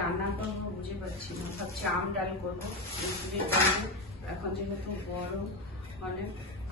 রান্না করবো বুঝে পাচ্ছি না, ভাবছি আম ডাল করবো। এখন যেহেতু গরম মানে,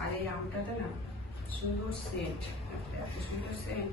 আর এই আমটাতে না সুন্দর সেন্ট, এত সুন্দর সেন্ট।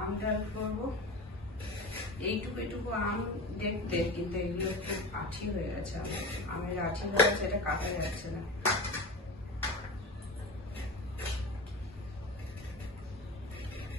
আম ডাল করবো। এইটুকু আম দেখতে, কিন্তু এগুলো একটু আঠি হয়ে গেছে, আমের আঠি হয়ে গেছে, এটা কাটা যাচ্ছে না।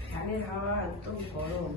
ফ্যানের হাওয়া একদম গরম।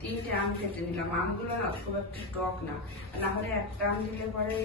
তিনটে আম কেটে নিলাম। আমগুলো না খুব একটা টক না, না হলে একটা আম দিলে পরে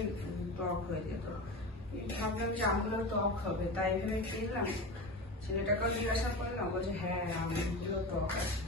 টক হয়ে যেত। ভাবলাম যে আমগুলো টক হবে, তাই ভেবে কিনলাম। ছেলেটাকেও জিজ্ঞাসা করলাম, বলছে হ্যাঁ আমগুলো টক আছে,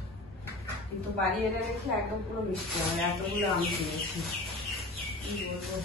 কিন্তু বাড়ি এনে রেখে একদম পুরো মিষ্টি হবে। এতগুলো আম কিনেছি, কি বলবো।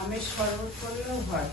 আমের শরবত করলেও হয়।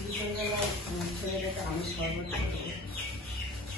বিকেলবেলায় ছেলেটাকে আমের শরবত করবো,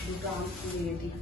দুটো আম পুড়িয়ে দিই,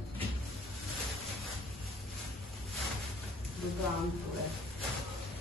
দুটো আম পুড়ে।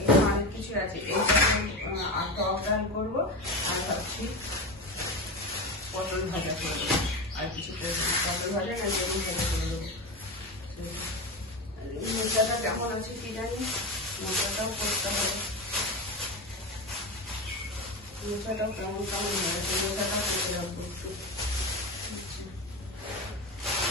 এখানে অনেক কিছু আছে, এই টক ডাল করবো, আর ভাবছি পটল ভাজা করবো, আর কিছু করবো। পটল ভাজা না বেগুন ভাজা করে দেবো। মশলাটা কেমন আছে কি জানি, মশলাটাও করতে হবে। মশলাটাও কেমন কেমন হয়েছে, মশলাটাও করতে রাখবো একটু।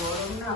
গরম না,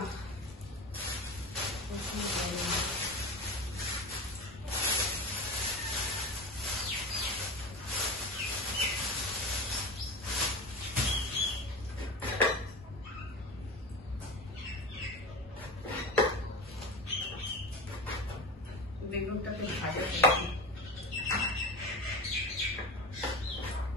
বেগুনটাকে ভাজা করছি।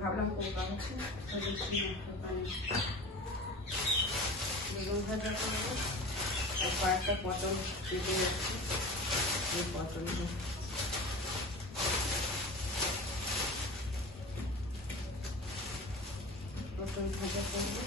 ভাবলাম পোকা হচ্ছে, বেগুন ভাজা করবো। আর কয়েকটা পটল কেটে যাচ্ছি, এই পটলগুলো পটল ভাজা করবো।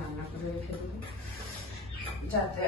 রান্না করে রেখে দেবো, যাতে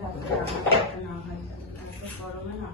রাত্রে রান্না করতে না হয়। এত গরমে না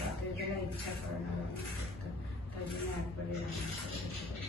রাতের বেলা ইচ্ছা করে না রান্না করতে, তাই জন্য একবারে রান্না করে রেখে দেবো।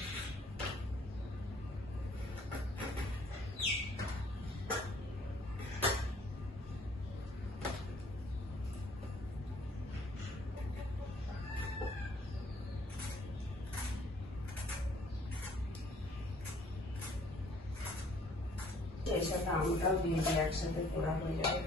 এর সাথে আমটাও দিয়ে দিই, একসাথে পোড়া হয়ে যাবে।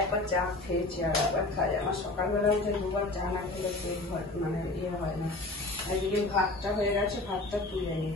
একবার চা খেয়েছি আর একবার খাই। আমার সকালবেলা উঠে দুবার চা না খেলে পেট মানে ইয়ে হয় না। একদিকে ভাতটা হয়ে গেছে, ভাতটা তুলে নিই।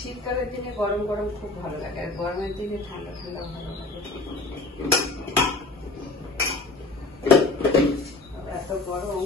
শীতকালের দিনে গরম গরম খুব ভালো লাগে, আর গরমের দিনে ঠান্ডা ঠান্ডা ভালো লাগে। এত গরম,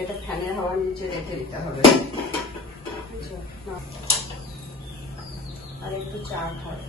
এটা ফ্যানের হাওয়ার নিচে রেখে দিতে হবে। আর একটু চা খাই।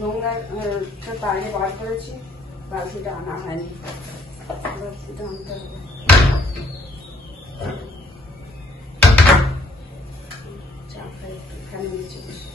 নোংরা বাইরে বার করেছি, বালতিটা আনা হয়নি, বালতিটা আনতে হবে। চা খাই একটু, ফ্যানের নিচে বসে।